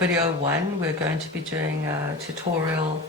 video 1, we're going to be doing a tutorial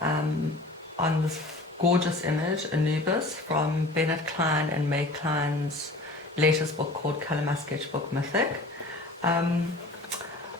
on this gorgeous image, Anubis, from Bennett Klein and May Klein's latest book called Color My Sketchbook Mythic.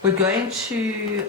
We're going to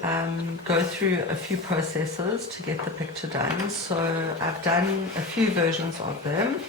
go through a few processes to get the picture done. So I've done a few versions of them,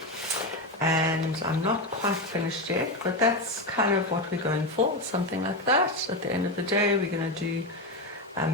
and I'm not quite finished yet, but that's kind of what we're going for, something like that. At the end of the day, we're going to do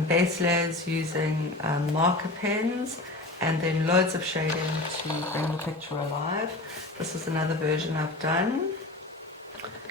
base layers using marker pens, and then loads of shading to bring the picture alive. This is another version I've done,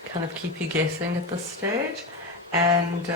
kind of keep you guessing at this stage. And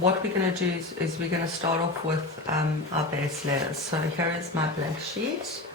what we're going to do is we're going to start off with our base layers. So here is my blank sheet.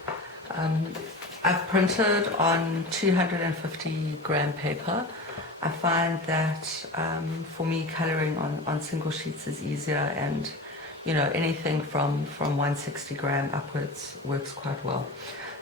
I've printed on 250 gram paper. I find that for me colouring on single sheets is easier, and you know, anything from 160 gram upwards works quite well.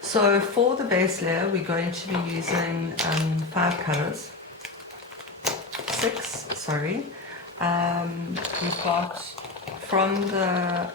So for the base layer, we're going to be using 5 colours. 6, sorry. We've got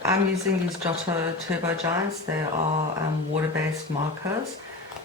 I'm using these Giotto Turbo Giants. They are water-based markers,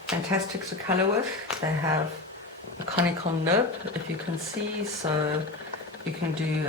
fantastic to colour with. They have a conical nib, if you can see, so you can do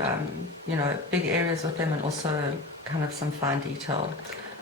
you know, big areas with them, and also kind of some fine detail.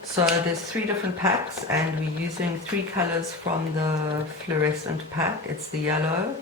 So there's 3 different packs, and we're using 3 colours from the fluorescent pack. It's the yellow,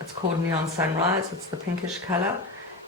it's called Neon Sunrise, it's the pinkish colour,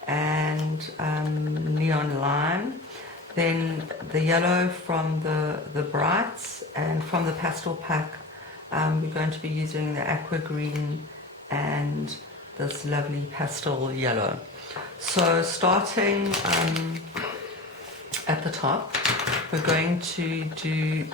and Neon Lime. Then the yellow from the brights, and from the pastel pack we're going to be using the aqua green and this lovely pastel yellow. So starting at the top, we're going to do,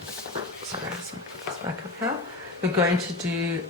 sorry, let's back up here. We're going to do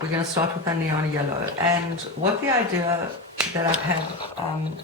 we're going to start with our neon yellow, and what the idea that I've had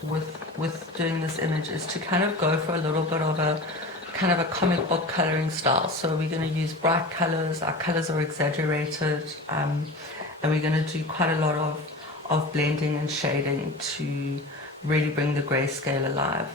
with doing this image is to kind of go for a little bit of a kind of a comic book colouring style. So we're going to use bright colours, our colours are exaggerated, and we're going to do quite a lot of blending and shading to really bring the grayscale alive.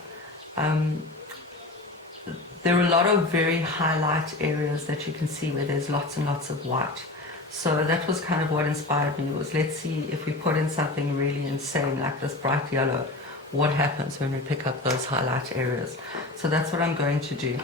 There are a lot of very highlight areas that you can see where there's lots and lots of white. So that was kind of what inspired me, was let's see if we put in something really insane like this bright yellow, what happens when we pick up those highlight areas. So that's what I'm going to do.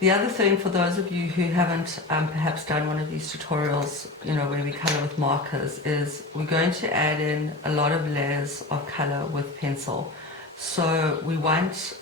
The other thing, for those of you who haven't perhaps done one of these tutorials, you know, where we colour with markers, is we're going to add in a lot of layers of colour with pencil. So we want,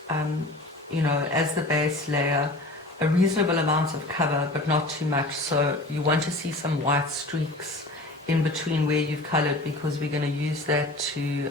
you know, as the base layer, a reasonable amount of cover, but not too much. So you want to see some white streaks in between where you've coloured, because we're going to use that to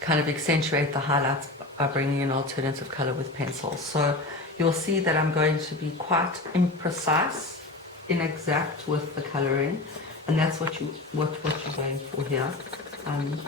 kind of accentuate the highlights by bringing in alternative colour with pencil. So you'll see that I'm going to be quite imprecise, inexact with the colouring, and that's what you're going for here.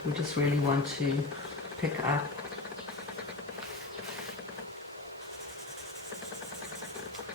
We just really want to pick up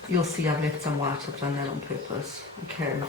you'll see I've left some white, I've done that on purpose. Okay.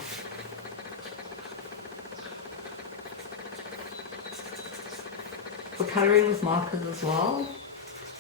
For colouring with markers as well,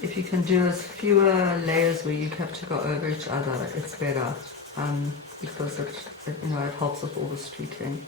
if you can do as fewer layers where you have to go over each other, it's better, because it you know, it helps with all the streaking.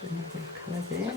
Put in a bit of colour there.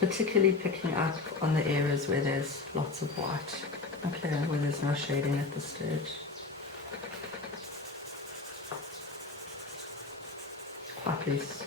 Particularly picking up on the areas where there's lots of white. Okay, where there's no shading at this stage. Quite loose.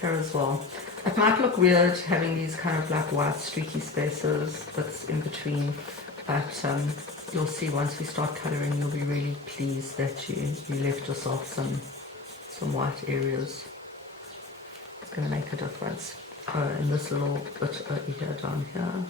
Here as well. It might look weird having these kind of like white streaky spaces that's in between, but you'll see once we start colouring, you'll be really pleased that you left yourself some white areas. It's going to make a difference. In this little bit here, down here.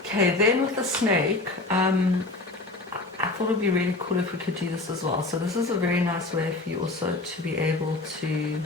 Okay, then with the snake, I thought it would be really cool if we could do this as well. So this is a very nice way for you also to be able to,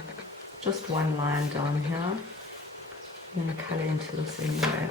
just one line down here. I'm going to colour into this anyway.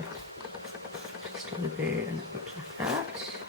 Just over there and a bit like that.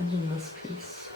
And then this piece.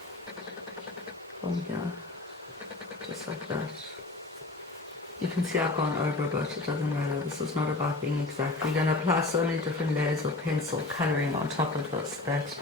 see I've gone over a bit, it doesn't matter. This is not about being exact. We're going to apply so many different layers of pencil colouring on top of this that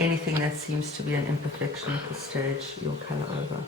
anything that seems to be an imperfection at this stage, you'll colour over.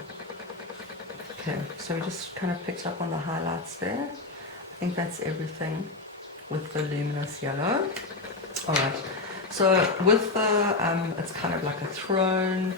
Okay, so we just kind of picked up on the highlights there. I think that's everything with the luminous yellow. Alright, so with the, it's kind of like a throne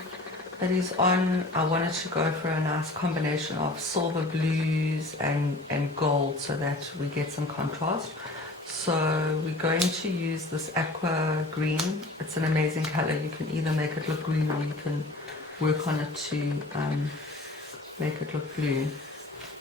that he's on. I wanted to go for a nice combination of silver blues and gold so that we get some contrast. So we're going to use this aqua green. It's an amazing color. You can either make it look green or you can work on it to make it look blue.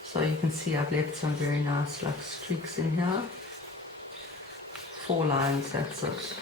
So you can see I've left some very nice like streaks in here. 4 lines, that's it.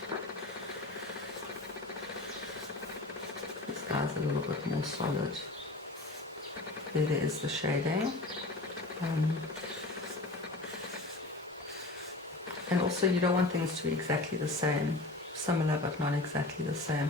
This guy's a little bit more solid. There is the shading. And also you don't want things to be exactly the same. Similar but not exactly the same.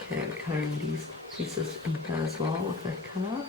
Okay, we're colouring these pieces in here as well with that colour.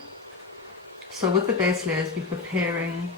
So with the base layers we're preparing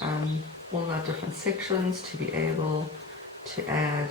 all our different sections to be able to add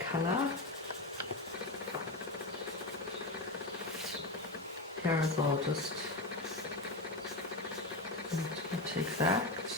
colour. Here as well, just to exact.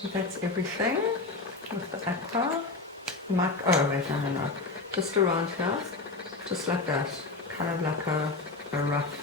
So that's everything with the aqua. Oh wait, no. Just around here, just like that, kind of like a rough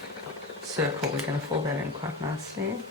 circle. We're going to fill that in quite nicely.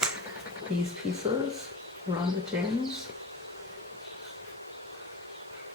These pieces around the gems.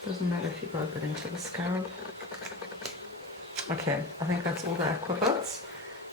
Doesn't matter if you go a bit into the scarab. Okay, I think that's all the aqua bits.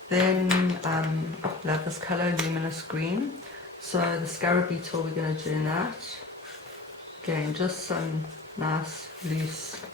Then I love this colour, luminous green. So the scarab beetle, we're going to do that. Again, just some nice loose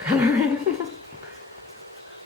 colouring.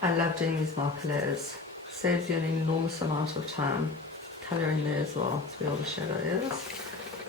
I love doing these marker layers. Saves you an enormous amount of time. Colouring there as well, that's where all the shadow is.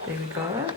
There we go.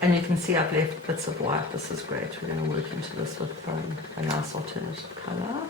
And you can see I've left bits of white. This is great. We're going to work into this with a nice alternative colour.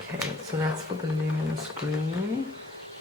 Okay, so that's for the luminous green.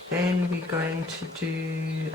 Then we're going to do,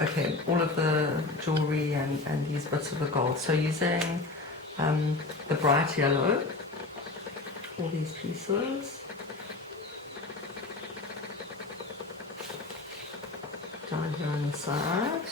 okay, all of the jewellery and these bits of the gold. So using the bright yellow, all these pieces. Down here on the side.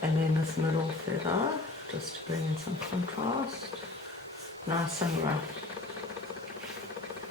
And then this middle feather, just to bring in some contrast. Nice and rough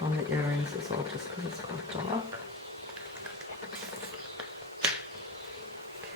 on the earrings as well, just because it's quite dark.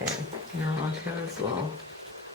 Okay, and around here as well.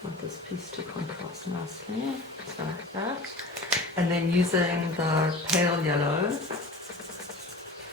I want this piece to contrast nicely, so like that. And then using the pale yellow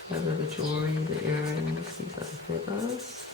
over the jewellery, the earrings, these are the feathers.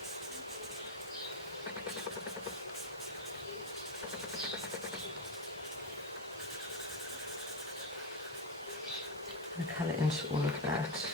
And colour into all of that.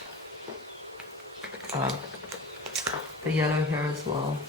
The yellow here as well.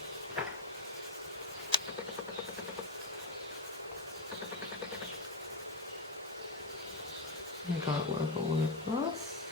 You go over all of this.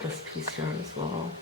This piece here as well.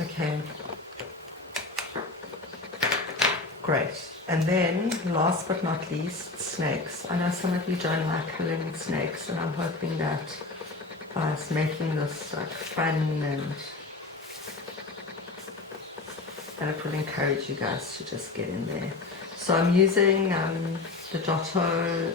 Okay. Great. And then, last but not least, snakes. I know some of you don't like colouring with snakes, and I'm hoping that by us making this like fun and it will encourage you guys to just get in there. So I'm using the Giotto,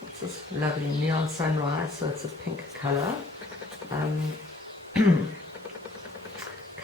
what's this lovely neon sunrise, so it's a pink colour. Kind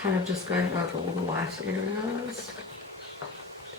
of just going over all the white areas.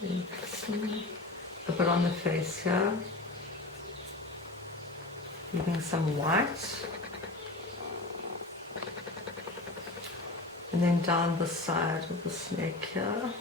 There you can see. A bit on the face here. Leaving some white. And then down the side of the snake here.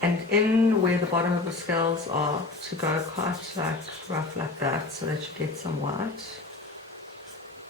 And in where the bottom of the scales are, to go quite like rough like that, so that you get some white,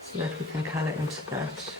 so that we can colour into that.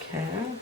Okay.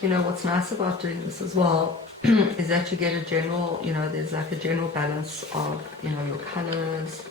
You know what's nice about doing this as well is that you get a general, you know, there's like a general balance of, you know, your colours,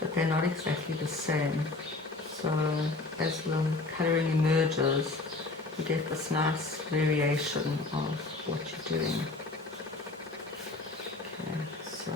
but they're not exactly the same. So as the colouring emerges, you get this nice variation of what you're doing. Okay, so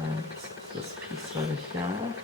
this piece over here,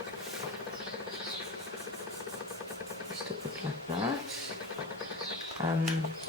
just a bit like that.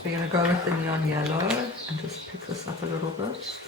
We're going to go with the neon yellow and just pick this up a little bit.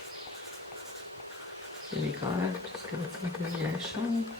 There we go, just give it some variation.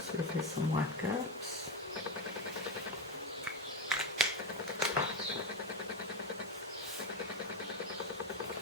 So there's some white gaps.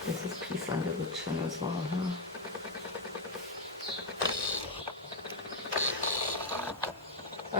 There's this piece under the chin as well, huh?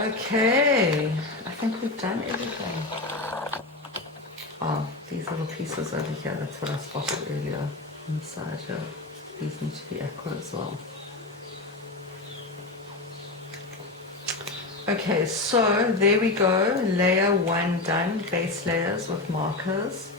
Okay, I think we've done everything. Oh, these little pieces over here, that's what I spotted earlier on the side here. These need to be aqua as well. Okay, so there we go, layer 1 done, base layers with markers.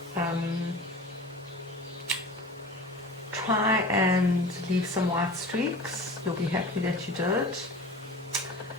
Try and leave some white streaks, you'll be happy that you did.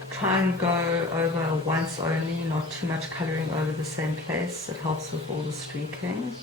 Try and go over once only, not too much colouring over the same place, it helps with all the streaking.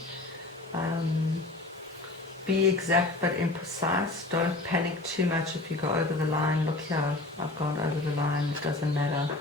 Be exact but imprecise, don't panic too much if you go over the line. Look here, I've gone over the line, it doesn't matter.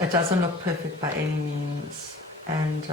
It doesn't look perfect by any means, and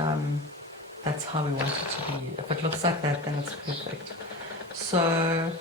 that's how we want it to be. If it looks like that, then it's perfect. So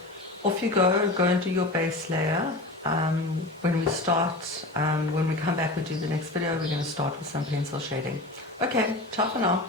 off you go and do your base layer. When we start, when we come back and do the next video, we're going to start with some pencil shading. Okay, ciao for now.